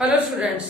Hello students,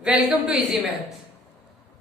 welcome to easy math.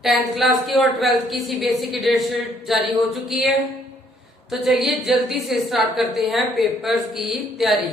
10th class की और 12th की सीबीएसई की डेट शीट जारी हो चुकी है। तो चलिए जल्दी से स्टार्ट करते हैं पेपर्स की तैयारी।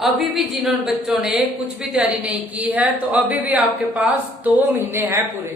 अभी भी जिन्होंने बच्चों ने कुछ भी तैयारी नहीं की है तो अभी भी आपके पास 2 महीने हैं पूरे,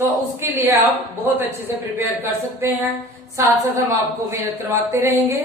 तो उसके लिए आप बहुत अच्छे से प्रिपेयर कर सकते हैं। साथ साथ हम आपको मेहनत करवाते रहेंगे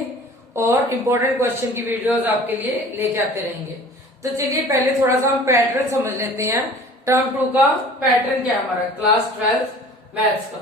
और इम्पोर्टेंट क्वेश्चन की वीडियोस आपके लिए लेके आते रहेंगे। तो चलिए पहले थोड़ा सा हम पैटर्न समझ लेते हैं। टर्म 2 का पैटर्न क्या है हमारा क्लास 12 मैथ्स का।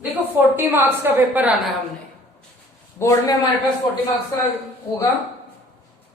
देखो 40 मार्क्स का पेपर आना है। हमने बोर्ड में हमारे पास 40 मार्क्स का होगा।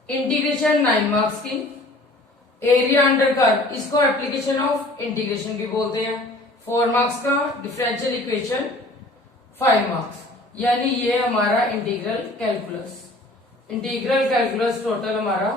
इंटीग्रेशन 9 मार्क्स की, एरिया अंडर कर्व इसको एप्लीकेशन ऑफ इंटीग्रेशन भी बोलते हैं 4 मार्क्स का, डिफरेंशियल इक्वेशन 5 मार्क्स। यानी ये हमारा integral calculus. Integral calculus total हमारा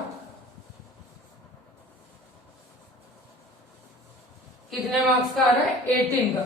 कितने मार्क्स का आ रहा है? 18 का।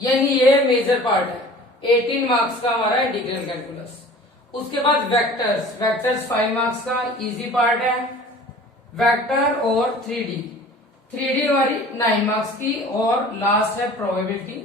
यानी ये मेजर पार्ट है। 18 मार्क्स का हमारा इंटीग्रल कैलकुलस। उसके बाद वेक्टर्स, वेक्टर्स 5 मार्क्स का इजी पार्ट है। वेक्टर और 3D हमारी 9 मार्क्स की और लास्ट है प्रोबेबिलिटी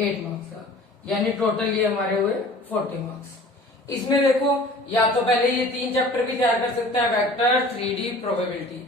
8 मार्क्स का। यानी टोटल ये हमारे हुए 40 मार्क्स। इसमें देखो या तो पहले ये 3 चैप्टर भी तैयार कर सकते हैं, वेक्टर, 3D, प्रोबेबिलिटी।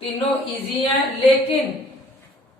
तीनों इजी हैं, लेकिन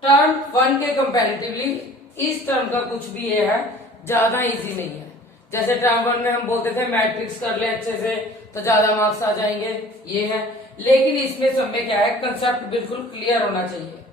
टर्म 1 के कंपैरेटिवली इस टर्म का कुछ भी ये है ज्यादा इजी नहीं है। जैसे टर्म 1 में हम बोलते थे मैट्रिक्स कर ले अच्छे से तो ज्यादा मार्क्स आ जाएंगे, ये है। लेकिन इसमें सब में क्या है, कंसेप्ट बिल्कुल क्लियर होना चाहिए।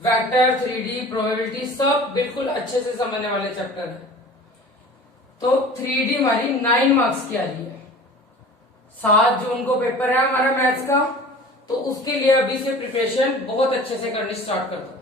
वेक्टर, 3D, प्रोबेबिलिटी सब बिल्कुल अच्छे से समझने वाले चैप्टर है। तो 3D हमारी 9 मार्क्स की आ रही है। 7 जून को पेपर है हमारा मैथ्स का, तो उसके लिए अभी से प्रिपरेशन बहुत अच्छे से करनी स्टार्ट कर दो।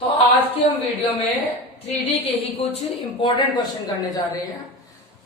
तो आज की हम वीडियो में 3D के ही कुछ इंपॉर्टेंट क्वेश्चन करने जा रहे हैं।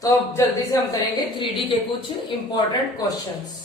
तो अब जल्दी से हम करेंगे 3D के कुछ इंपॉर्टेंट क्वेश्चंस।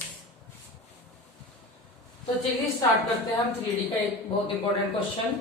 तो चलिए स्टार्ट करते हैं हम 3D का एक बहुत important question.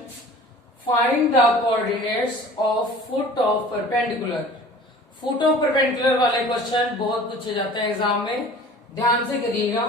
Find the coordinates of foot of perpendicular. Foot of perpendicular वाले क्वेश्चन बहुत पूछे जाते हैं एग्जाम में, ध्यान से करिएगा।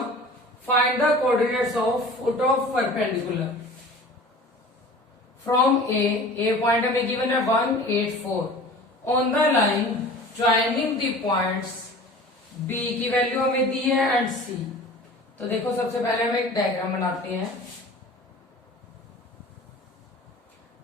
Find the coordinates of foot of perpendicular from a point हमें गिवन है 1, 8, 4 on the line joining the points B की वैल्यू हमें दी है एंड सी। तो देखो सबसे पहले हम एक डायग्राम बनाते हैं।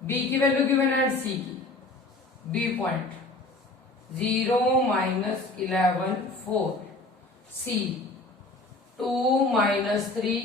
बी की वैल्यू गिवन है एंड सी की। बी पॉइंट 0, -11, 4, C 2, -3,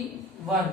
1,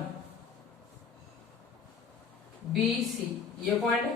BC ये पॉइंट है।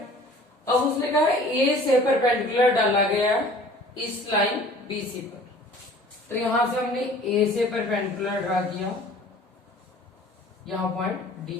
अब उसने कहा ए से परपेंडिकुलर डाला गया इस लाइन BC पर, तो यहां से हमने ए से परपेंडिकुलर ड्रा किया, यहां पॉइंट D।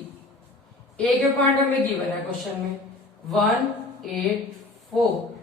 ए के पॉइंट हमें गिवन है क्वेश्चन में 1, 8, 4।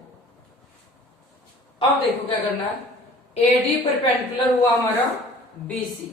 अब देखो क्या करना है, AD परपेंडिकुलर हुआ हमारा BC।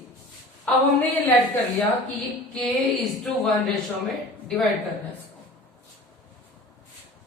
अब हमने ये लेट कर लिया कि K:1 रेशो में डिवाइड करना है इसको।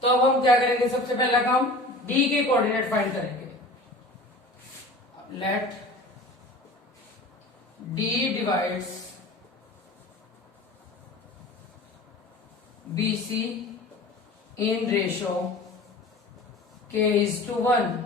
तो अब हम क्या करेंगे, सबसे पहला काम D के कोऑर्डिनेट फाइंड करेंगे। Let D divides BC in ratio K:1,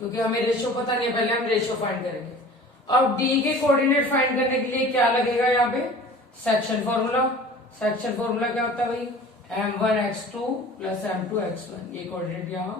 क्योंकि हमें रेशो पता नहीं है, पहले हम रेशो फाइंड करेंगे। अब D के कोऑर्डिनेट फाइंड करने के लिए क्या लगेगा, यहाँ पे सेक्शन फॉर्मूला। सेक्शन फॉर्मूला क्या होता है भाई, m1x2 प्लस m2x1, ये कोऑर्डिनेट यहाँ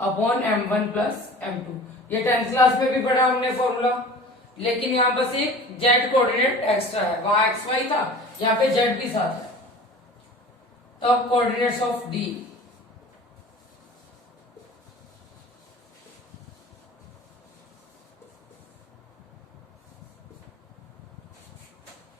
अपॉन m1 प्लस m2। ये 10th क्लास में भी पढ़ा हमने फॉर्मूला, लेकिन यहाँ बस एक z कोऑर्डिनेट एक्स्ट्रा है, वहां xy था, यहाँ पे z भी साथ है। तो अब कोऑर्डिनेट्स ऑफ D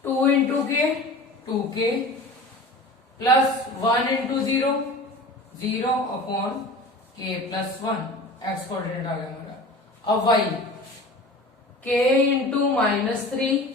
2 इंटू के 2k plus 1 into 0 0 upon k plus 1, x coordinate आ गया हमारा। अब y k इंटू -3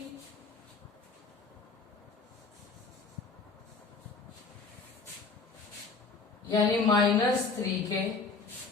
यानी -3k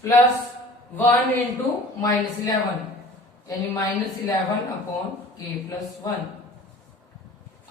प्लस 1 इंटू -11 यानी -11 अपॉन k प्लस 1।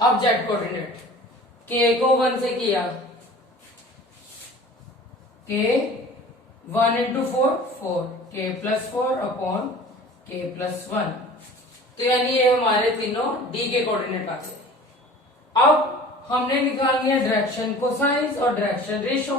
अब जेड कोऑर्डिनेट, के को 1 से किया, के 1 इंटू 4 4, के प्लस 4 अपॉन के प्लस 1। तो यानी ये हमारे तीनों डी के कोऑर्डिनेट आ गए। अब हमने निकाल लिया डायरेक्शन कोसाइंस और डायरेक्शन रेशो।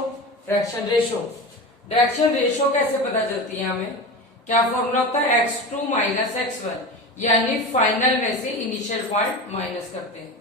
डायरेक्शन रेशो कैसे पता चलती है हमें? क्या फॉर्मूला होता है? x2 माइनस x1, यानी फाइनल में से इनिशियल पॉइंट माइनस करते हैं।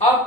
अब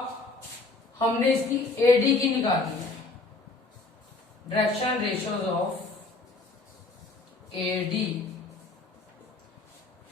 हमने इसकी एडी की निकाली है, direction ratios of AD.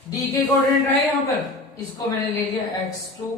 D के कोऑर्डिनेट आए यहां पर, इसको मैंने ले लिया x2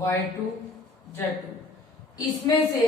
y2 z2। इसमें से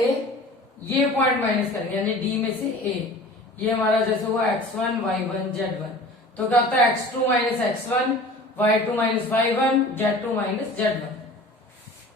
ये पॉइंट माइनस करेंगे, यानी डी में से ए, ये हमारा जैसे हुआ x1 y1 z1। तो क्या होता है? x2 minus x1, y2 minus y1, z2 minus z1।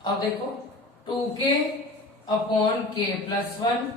अब देखो 2k upon k plus 1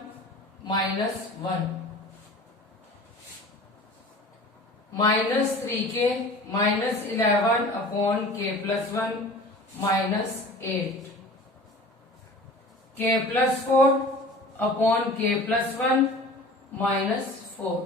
minus 1, minus 3k minus 11 upon k plus 1 minus 8, k plus 4 upon k plus 1 minus 4।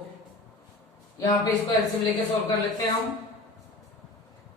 यहां पे इसको एलसीएम लेके सॉल्व कर लेते हैं हम।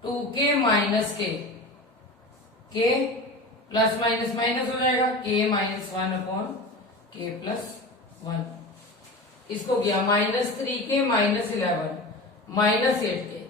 2k minus k plus minus minus हो जाएगा, k minus 1 upon k plus 1। इसको किया minus 3k minus 11 minus 8k,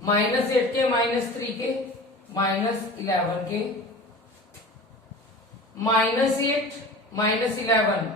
minus 8k minus 3k minus 11k, minus 8 minus 11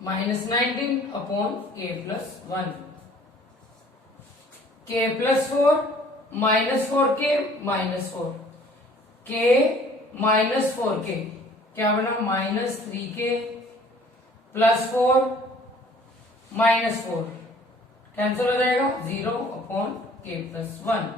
minus 19 upon k plus 1, k plus 4 minus 4k minus 4, k minus 4k क्या बना? Minus 3k plus 4 minus 4, cancel हो जाएगा, 0 upon k plus 1।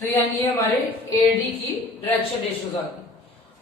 तो यानी ये हमारे AD की direction ratios आ गई।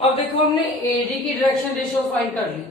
अब देखो हमने एडी की डायरेक्शन रेशियो फाइंड कर ली,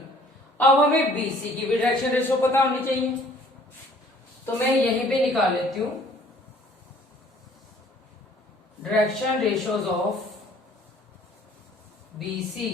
अब हमें बीसी की भी डायरेक्शन रेशियो पता होनी चाहिए। तो मैं यहीं पे निकाल लेती हूं डायरेक्शन रेशियोज ऑफ बीसी।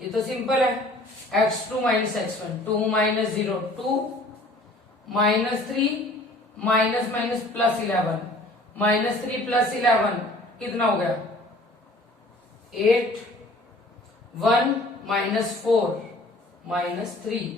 ये तो सिंपल है, x2 minus x1, 2 minus 0 2, minus 3 minus minus plus 11, minus 3 plus 11 कितना हो गया? 8, 1 माइनस 4 माइनस 3,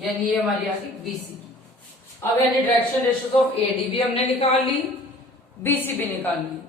यानी ये हमारी आ गई बीसी की। अब यानी डायरेक्शन रेशियोज ऑफ एडी भी हमने निकाल ली, बीसी भी निकाल ली।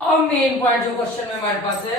अब मेन पॉइंट जो क्वेश्चन में हमारे पास है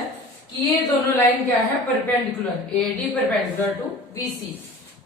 कि ये दोनों लाइन क्या है? Perpendicular, AD perpendicular to BC.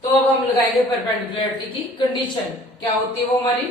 तो अब हम लगाएंगे परपेंडिकुलरिटी की कंडीशन। क्या होती है वो हमारी?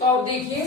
तो अब देखिए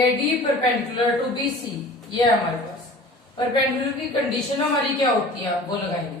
एडी परपेंडिकुलर टू बीसी, ये है हमारे पास। परपेंडिकुलर की कंडीशन हमारी क्या होती है वो लगाएंगे,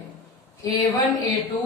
a1 a2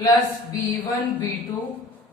plus b1 b2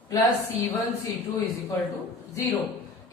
plus c1 c2 is equal to 0।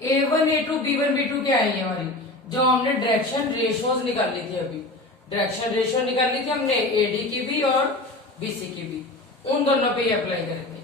a1 a2 b1 b2 क्या है? हमारी जो हमने डायरेक्शन रेशियोज निकाल ली थी, अभी डायरेक्शन रेशियो निकाल ली थी हमने एडी की भी और बीसी की भी, उन दोनों पे ही अप्लाई करेंगे।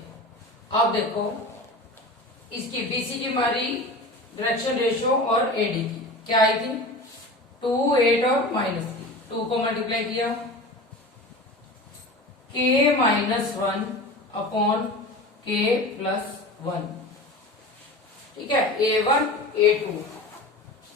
अब देखो इसकी बीसी की हमारी डायरेक्शन रेशियो और एडी की क्या आई थी? 2 8 और माइनस 3, 2 को मल्टीप्लाई किया, k minus 1 upon k plus 1, ठीक है। a1 a2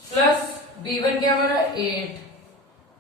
प्लस b1 क्या हमारा 8,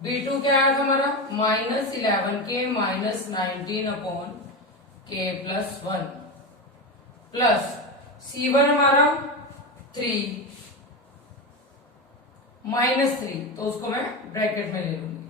b2 क्या आया था हमारा minus 11k minus 19 upon k plus 1 plus c1 हमारा 3 माइनस 3, तो उसको मैं ब्रैकेट में ले लूंगी,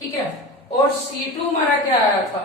ठीक है। और c2 हमारा क्या आया था?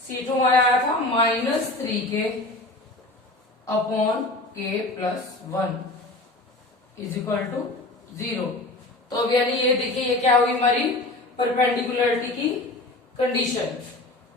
c2 हमारा आया था minus 3k upon k plus 1 is equal to 0। तो अब यानी ये देखिए ये क्या हुई हमारी परपेंडिकुलरिटी की condition,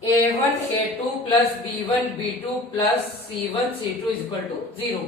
a1 a2 plus b1 b2 plus c1 c2 is equal to 0।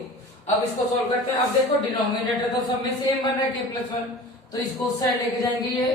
अब इसको सॉल्व करते हैं। अब देखो डिनोमिनेटर तो सब में सेम बन रहा है k प्लस 1, तो इसको उस साइड लेके जाएंगे, ये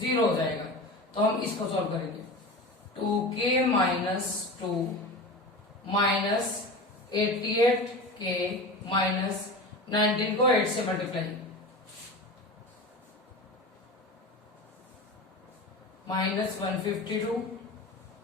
0 हो जाएगा। तो हम इसको सॉल्व करेंगे, 2k माइनस 2 माइनस 88 के माइनस 19 को 8 से multiply, minus 152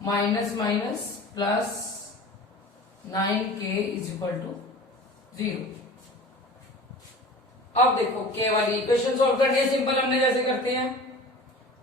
minus minus plus 9k is equal to 0। अब देखो k वाली इक्वेशन सॉल्व करनी है सिंपल, हमने जैसे करते हैं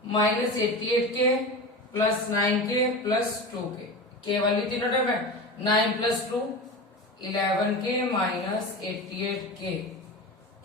minus 88k plus 9k plus 2k, k वाली तीनों टर्म है 9 plus 2 11k minus 88k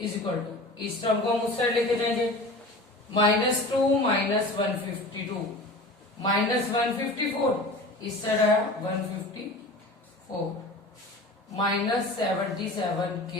is equal to, इस टर्म को हम उस साइड लेके जाएंगे माइनस 2 माइनस 152 माइनस 154, इस साइड आया 154 minus 77k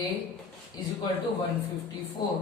is equal to 154,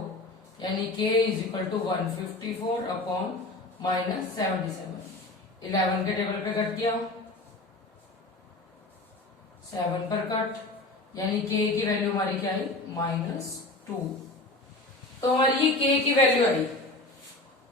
यानी k is equal to 154 upon minus 77। 11 के टेबल पे कट किया, 7 पर कट, यानी k की वैल्यू हमारी क्या आई -2। तो हमारी ये k की वैल्यू आई।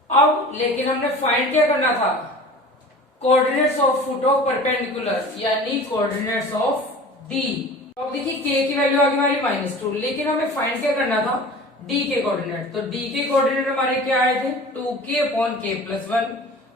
अब लेकिन हमने फाइंड क्या करना था, coordinates of foot of perpendicular यानी कोऑर्डिनेट्स ऑफ d। अब देखिए k की वैल्यू आ गई हमारी -2, लेकिन हमें फाइंड क्या करना था d के कोऑर्डिनेट। तो d के कोऑर्डिनेट हमारे क्या आए थे 2k upon k plus 1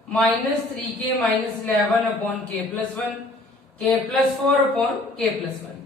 minus 3k minus 11 upon k plus 1 k plus 4 upon k plus 1।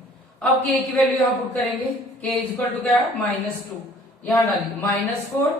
अब k की वैल्यू यहाँ पुट करेंगे, k इज इक्वल टू क्या है -2, यहाँ डालिए -4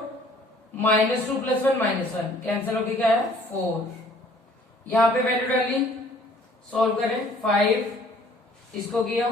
-2 प्लस 1 -1 कैंसिल होके क्या है 4, यहाँ पे वैल्यू डाली, सॉल्व करें 5, इसको किया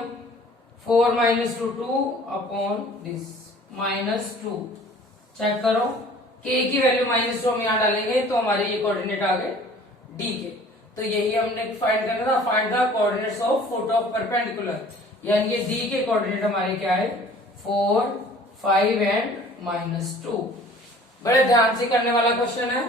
4 -2 2 अपॉन दिस -2, चेक करो k की वैल्यू -2 हम यहाँ डालेंगे तो हमारे ये कोऑर्डिनेट आ गए d के। तो यही हमने फाइंड करना था, find the coordinates of foot of perpendicular, यानी ये d के कोऑर्डिनेट हमारे क्या है 4 5 एंड -2। बड़े ध्यान से करने वाला क्वेश्चन है,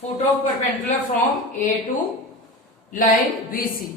foot of perpendicular from a to line BC।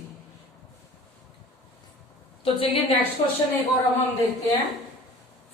तो चलिए नेक्स्ट क्वेश्चन एक और हम देखते हैं,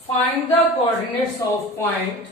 find the coordinates of point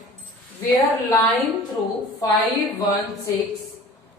where line through 5 1 6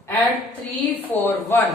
at 3 4 1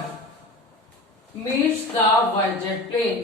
meets the YZ plane.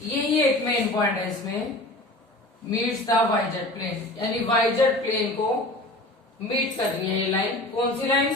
यही एक मेन पॉइंट है इसमें, मीट्स द YZ प्लेन, यानी YZ प्लेन को मीट कर रही है ये लाइन। कौन सी लाइन,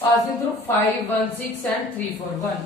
पासिंग थ्रू 5 1 6 एंड 3 4 1।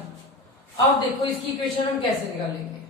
अब देखो इसकी इक्वेशन हम कैसे निकालेंगे,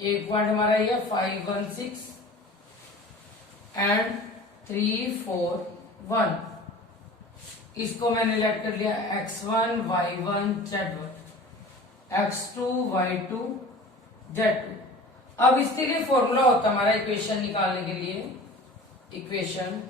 एक पॉइंट हमारा ये 5 1 6 एंड 3 4 1, इसको मैंने लेट कर लिया x1 y1 z1 x2 y2 z2। अब इसके लिए फॉर्मूला होता है हमारा इक्वेशन निकालने के लिए, equation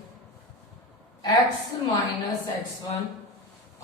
x minus x1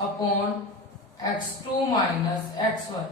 upon x2 minus x1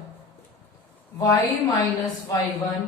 y minus y1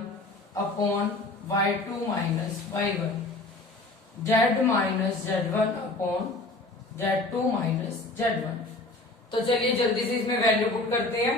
upon y2 minus y1 z minus z1 upon z2 minus z1। तो चलिए जल्दी से इसमें वैल्यू पुट करते हैं,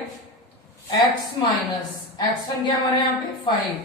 x माइनस x1 क्या हमारे यहाँ पे 5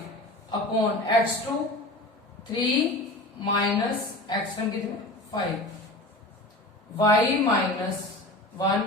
अपॉन x2 3 माइनस x1 कितने 5 y minus 1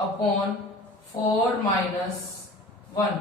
upon 4 minus 1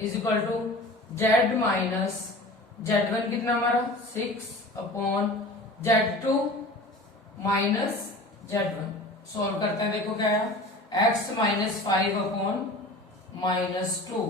is equal to z minus z1 कितना हमारा 6 upon z2 minus z1। Solve करते हैं, देखो क्या है x minus 5 upon -2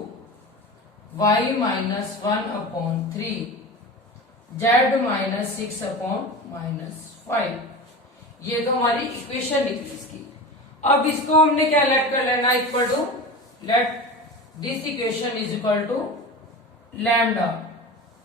y minus 1 upon 3 z minus 6 upon -5। ये तो हमारी इक्वेशन निकली इसकी। अब इसको हमने क्या लेट कर लेना, equal to let this equation is equal to lambda.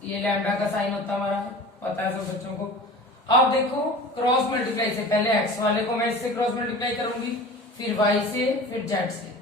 ये लैम्डा का साइन होता है हमारा, पता है सब बच्चों को। अब देखो क्रॉस मल्टीप्लाई से पहले x वाले को मैं इससे क्रॉस मल्टीप्लाई करूंगी, फिर y से, फिर z से,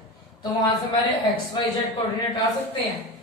तो वहां से हमारे x y z कोऑर्डिनेट आ सकते हैं।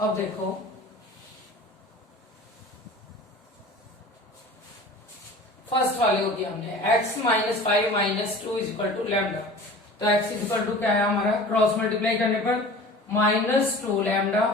अब देखो फर्स्ट वाले हो गया हमने x minus 5 minus 2 is equal to lambda. तो x इज इक्वल टू क्या है हमारा, क्रॉस मल्टीप्लाई करने पर -2 लैम्डा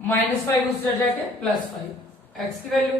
-5 उस तरह जाके +5 x की value,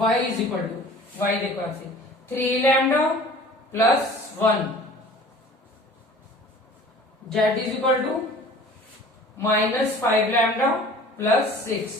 y is equal to y देखो ऐसे 3 lambda +1 z is equal to -5 lambda plus 6।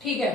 ठीक है,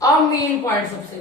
अब मेन पॉइंट सबसे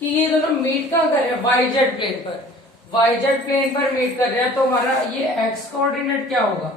कि ये दोनों मीट कहां कर रहे हैं, वाई जेड प्लेन पर। वाई जेड प्लेन पर मीट कर रहे हैं तो हमारा ये एक्स कोऑर्डिनेट क्या होगा,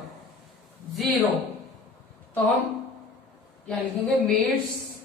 0। तो हम क्या लिखेंगे, meets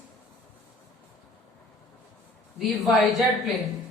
the Y Z plane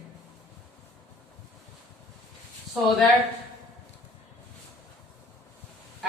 so that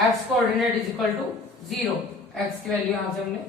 X coordinate is equal to 0। X की वैल्यू यहां से हमने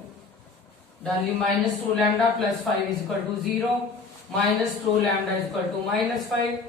डाली -2 lambda plus 5 is equal to 0, -2 lambda is equal to -5,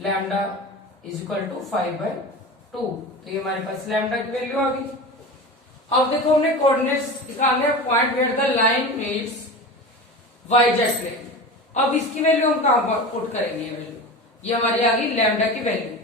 lambda is equal to 5/2। तो ये हमारे पास लैम्डा की वैल्यू आ गई। अब देखो हमने कोऑर्डिनेट्स निकालने हैं, point where the line meets Y Z plane. अब इसकी वैल्यू हम कहां पुट करेंगे, वैल्यू ये हमारी आ गई लैम्डा की वैल्यू।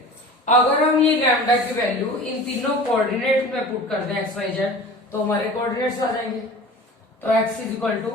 अगर हम ये लैम्डा की वैल्यू इन तीनों कोऑर्डिनेट में पुट कर दें एक्स वाई जेड, तो हमारे कोऑर्डिनेट्स आ जाएंगे। तो x is equal to,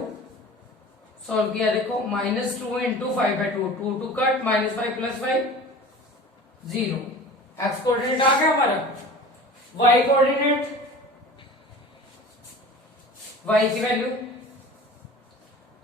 solve किया देखो, -2 into 5/2, 2 cut, -5 plus 5 0। x coordinate आ गया हमारा। y कोऑर्डिनेट, y की वैल्यू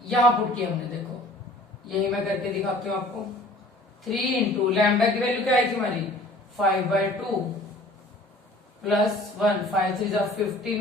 यहां पुट की हमने, देखो यही मैं करके दिखाती हूं आपको। 3 इंटू लैम्डा की वैल्यू क्या आई थी हमारी, 5/2 प्लस 1, 5 3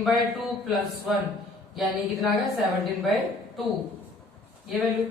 15/2 प्लस 1 यानी कितना आ गया, 17/2 ये वैल्यू।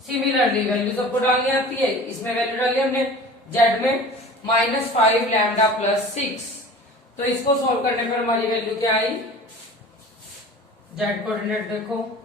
सिमिलरली वैल्यू सबको डालनी आती है, इसमें वैल्यू डाली हमने जेड में -5 लैम्डा प्लस 6। तो इसको सॉल्व करने पर हमारी वैल्यू क्या आई, जेड कोऑर्डिनेट देखो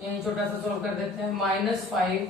यही छोटा सा सॉल्व कर देते हैं। -5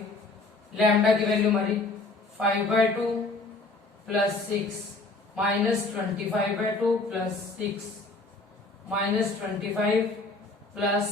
लैम्डा की वैल्यू हमारी 5/2 प्लस 6, -25/2 प्लस 6, -25 प्लस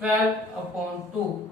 12/2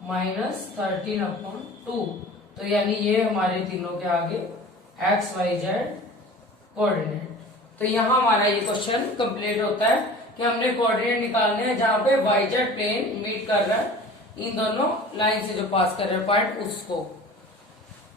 -13/2। तो यानी ये हमारे तीनों के आगे एक्स वाई जेड कोऑर्डिनेट। तो यहां हमारा ये क्वेश्चन कंप्लीट होता है कि हमने कोऑर्डिनेट निकालने हैं जहां पे वाई जेड प्लेन मीट कर रहा है इन दोनों लाइन से जो पास कर रहे हैं पॉइंट उसको।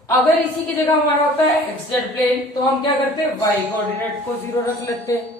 अगर इसी की जगह हमारा होता है एक्स जेड प्लेन, तो हम क्या करते हैं, वाई कोऑर्डिनेट को 0 रख लेते हैं।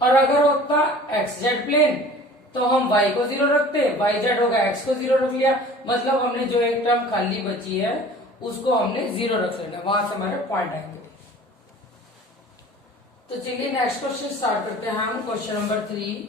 और अगर होता एक्स जेड प्लेन तो हम y को 0 रखते, y जेड होगा x को 0 रख लिया, मतलब हमने जो एक टर्म खाली बची है उसको हमने 0 रख लेना, वहां से हमारे पॉइंट आएंगे। तो चलिए नेक्स्ट क्वेश्चन स्टार्ट करते हैं हम। Question number 3,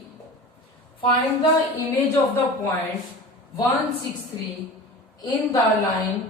find the image of the point 163 in the line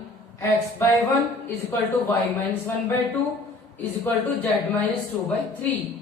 x/1 is equal to y -1/2 is equal to z -2/3।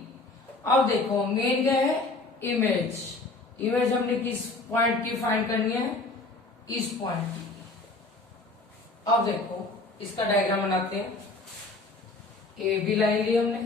अब देखो मेन क्या है, इमेज। इमेज हमने किस पॉइंट की फाइंड करनी है, इस पॉइंट की। अब देखो इसका डायग्राम बनाते हैं। ए बी लाइन ली हमने,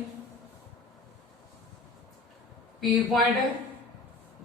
पी पॉइंट है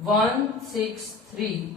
163,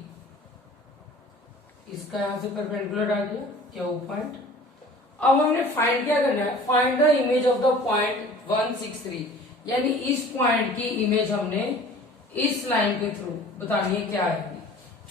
इसका यहां से परपेंडिकुलर आ गया क्यू पॉइंट। अब हमने फाइंड क्या करना है, find the image of the point 163, यानी इस पॉइंट की इमेज हमने इस लाइन के थ्रू बतानी है क्या आएगी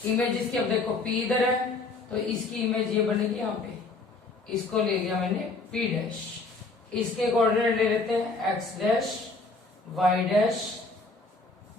इमेज इसकी। अब देखो P इधर है तो इसकी इमेज ये बनेगी यहाँ पे, इसको ले लिया मैंने P डैश, इसके कोऑर्डिनेट ले लेते हैं x dash, y dash,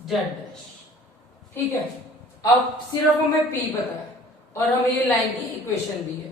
z dash. ठीक है, अब सिर्फ हमें P पता है और हमें ये लाइन की इक्वेशन दी है,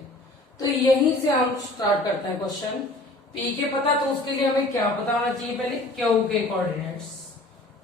तो यहीं से हम स्टार्ट करते हैं क्वेश्चन। P के पता तो उसके लिए हमें क्या पता होना चाहिए, पहले Q के कोऑर्डिनेट्स।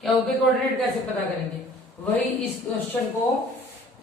Q के कोऑर्डिनेट कैसे पता करेंगे, वही इस क्वेश्चन को,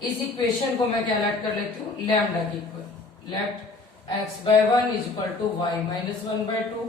इस इक्वेशन को मैं क्या लेट कर लेती हूँ, लैम्डा की equal. Let x/1 is equal to y -1/2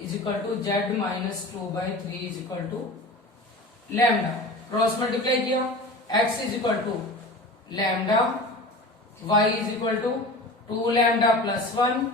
is equal to z -2/3 is equal to lambda. Cross multiply किया, x is equal to lambda, y is equal to 2 lambda plus 1,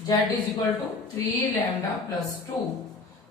z is equal to 3 lambda plus 2।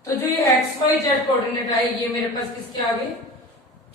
तो जो ये X Y Z coordinate आई, ये मेरे पास किसके आ गए,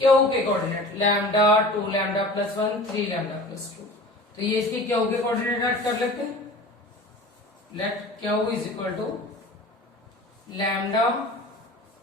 क्यू के coordinate, lambda 2 lambda plus 1 3 lambda plus 2। तो ये इसके क्यू के कोऑर्डिनेट ऐड कर लेते हैं। Let Q is equal to lambda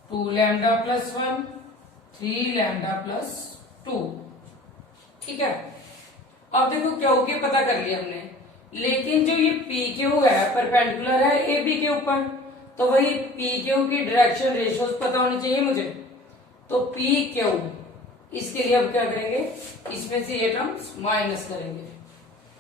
2 lambda plus 1 3 lambda plus 2। ठीक है, अब देखो क्यू के पता कर लिया हमने, लेकिन जो ये पी क्यू है परपेंडिकुलर है ए बी के ऊपर, तो वही पी क्यू की डायरेक्शन रेशियोज पता होनी चाहिए मुझे। तो पी क्यू, इसके लिए अब क्या करेंगे, इसमें से ये टर्म्स माइनस करेंगे।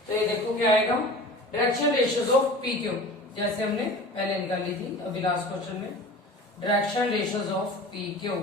तो ये देखो क्या आएगा, direction ratios of P Q, जैसे हमने पहले निकाली थी अभी लास्ट क्वेश्चन में, direction ratios of P Q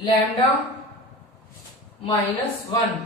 lambda -1,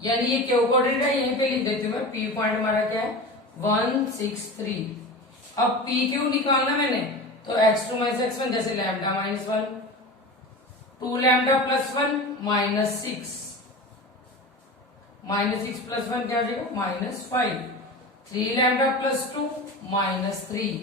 यानी ये क्यू कोऑर्डिनेट है, यहीं पे लिख देती हूँ मैं। पी पॉइंट हमारा क्या है 163। अब पी क्यू निकालना मैंने, तो x2 - x1 जैसे लैम्डा -1, 2 लैम्डा +1 -6, -6 + 1 क्या आ जाएगा -5, 3 लैम्डा +2 -3,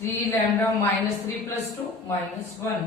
3 लैम्डा -3 + 2 -1।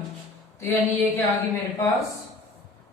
तो यानी ये क्या आ गई मेरे पास,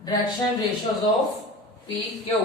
direction ratios of P Q.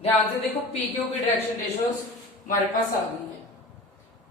ध्यान से देखो, पी क्यू की डायरेक्शन रेशियोज हमारे पास आ गई है।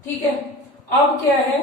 ठीक है, अब क्या है,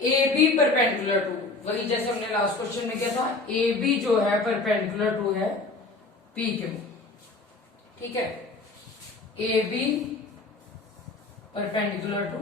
ए बी परपेंडिकुलर टू, वही जैसे हमने लास्ट क्वेश्चन में किया था, ए बी जो है परपेंडिकुलर टू है पी क्यू। ठीक है, A B perpendicular to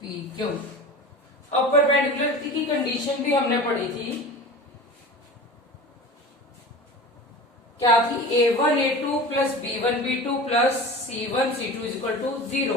P Q. अब परपेंडिकुलरिटी की कंडीशन भी हमने पढ़ी थी, क्या थी, a1 a2 plus b1 b2 plus c1 c2 equal to 0।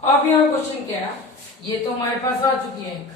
अब यहाँ क्वेश्चन क्या है, ये तो हमारे पास आ चुकी है एक।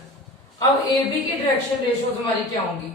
अब ए बी की डायरेक्शन रेशियो हमारी क्या होंगी,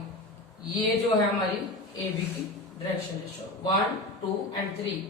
ये जो है हमारी ए बी की डायरेक्शन रेशियो 1 2 और 3।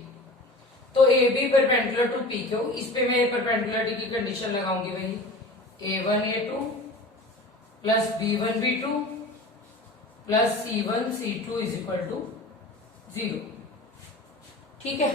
तो A B perpendicular to P Q, इस पे मैं परपेंडिकुलरिटी की कंडीशन लगाऊंगी भाई, a1 a2 plus b1 b2 plus c1 c2 is equal to 0। ठीक है,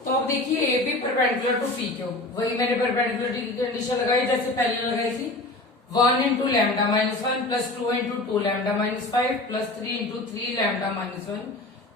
तो अब देखिए A B perpendicular to P Q, वही मैंने परपेंडिकुलरिटी की कंडीशन लगाई जैसे पहले लगाई थी, 1 × lambda -1 plus 2 × 2 lambda -5 plus 3 × 3 lambda -1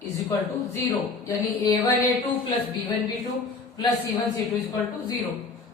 is equal to 0, यानी a1 a2 plus b1 b2 plus c1 c2 is equal to 0।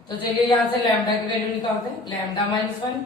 तो चलिए यहां से लैम्डा की वैल्यू निकालते हैं, lambda -1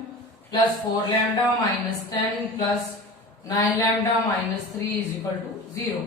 plus 4 lambda -10 plus 9 lambda -3 is equal to 0।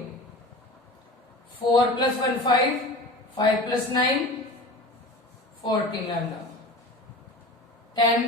4 + 1 5, 5 + 9 14 lambda, 10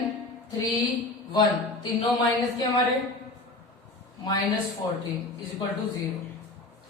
3 1, तीनों माइनस के हमारे -14 is equal to 0।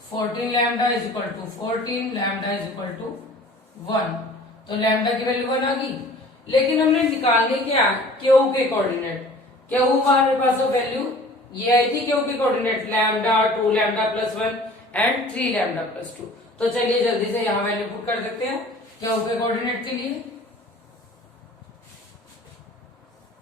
14 lambda is equal to 14, lambda is equal to 1। तो लैम्डा की वैल्यू 1 आ गई, लेकिन हमने निकालने क्या, क्यू के कोऑर्डिनेट। क्यू हमारे पास वैल्यू ये आई थी, क्यू के coordinate lambda 2 lambda +1 and 3 lambda +2। तो चलिए जल्दी से यहां वैल्यू पुट कर देते हैं क्यू के कोऑर्डिनेट के लिए।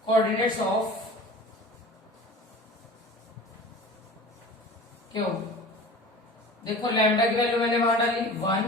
कोऑर्डिनेट्स ऑफ क्यू, देखो लैम्डा की वैल्यू मैंने वहां डाली 1,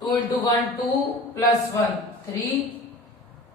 2 × 1 2 प्लस 1 3,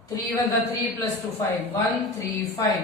3 × 1 3 प्लस 2 5, 1 3 5।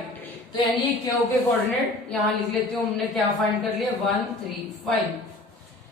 तो यानी क्यू के कोऑर्डिनेट यहां लिख लेती हूं, हमने क्या फाइंड कर लिया 1 3 5।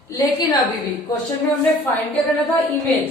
लेकिन अभी भी क्वेश्चन में हमने फाइंड क्या करना था, इमेज,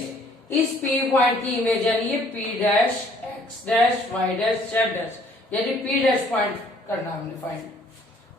इस पी पॉइंट की इमेज, यानी ये p dash x dash y dash z dash, यानी p डैश पॉइंट करना हमने फाइंड।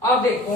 अब देखो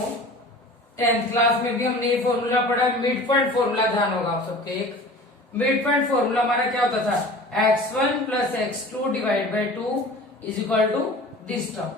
10th क्लास में भी हमने ये फॉर्मूला पढ़ा, मिड पॉइंट फॉर्मूला, ध्यान होगा आप सबके। एक मिड पॉइंट फॉर्मूला हमारा क्या होता था, x1 plus x2 divide by 2 is equal to this term.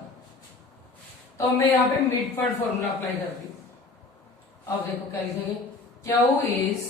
तो मैं यहाँ पे मिड पॉइंट फॉर्मूला अप्लाई करती हूँ। अब देखो क्या लिखेंगे, Q is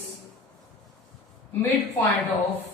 mid point of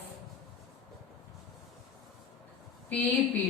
p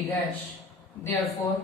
dash, therefore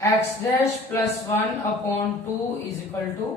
x dash plus 1 upon 2 is equal to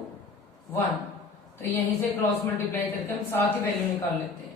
1। तो यहीं से क्रॉस मल्टीप्लाई करके हम साथ ही वैल्यू निकाल लेते हैं।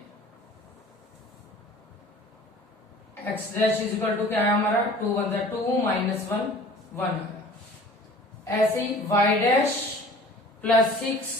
x dash is equal to क्या है हमारा, 2 × 2 -1 1 है। ऐसे ही y dash plus 6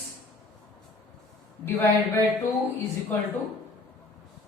divide by 2 is equal to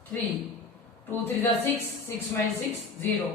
3, 2 3 6, 6 - 6 0।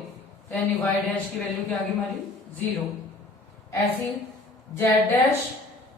यानी y डैश की वैल्यू क्या आ गई हमारी 0। ऐसे z dash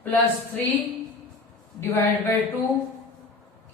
plus 3 divide by 2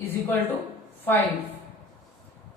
is equal to 5।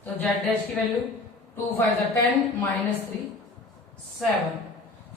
तो z डैश की वैल्यू 2 5 10 -3 7।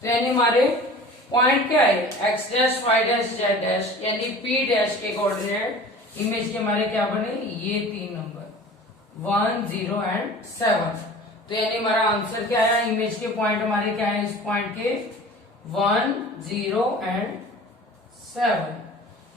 तो यानी हमारे पॉइंट क्या है, x dash y dash z dash, यानी p डैश के कोऑर्डिनेट इमेज के हमारे क्या बने, ये 3 नंबर। 1, 0 एंड 7। तो यानी हमारा आंसर क्या है, इमेज के पॉइंट हमारे क्या है, इस पॉइंट के 1, 0 एंड 7।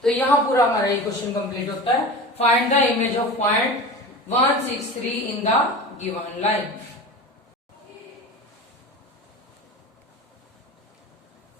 तो यहां पूरा हमारा ये क्वेश्चन कंप्लीट होता है। Find the image of point 163 in the given line.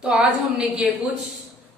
तो आज हमने किए कुछ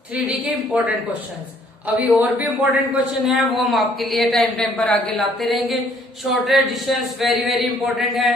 3D के इंपॉर्टेंट क्वेश्चंस। अभी और भी इंपॉर्टेंट क्वेश्चन है, वो हम आपके लिए टाइम पर आगे लाते रहेंगे। Shortage distance very very important है,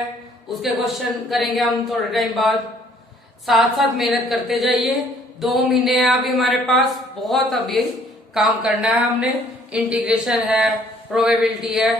उसके क्वेश्चन करेंगे हम थोड़े टाइम बाद। साथ साथ मेहनत करते जाइए। 2 महीने है अभी हमारे पास, बहुत अभी काम करना है हमने। इंटीग्रेशन है, प्रोबेबिलिटी है,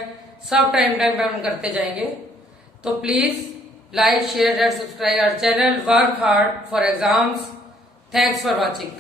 सब टाइम पर हम करते जाएंगे। तो please like, share and subscribe our channel. Work hard for exams. Thanks for watching.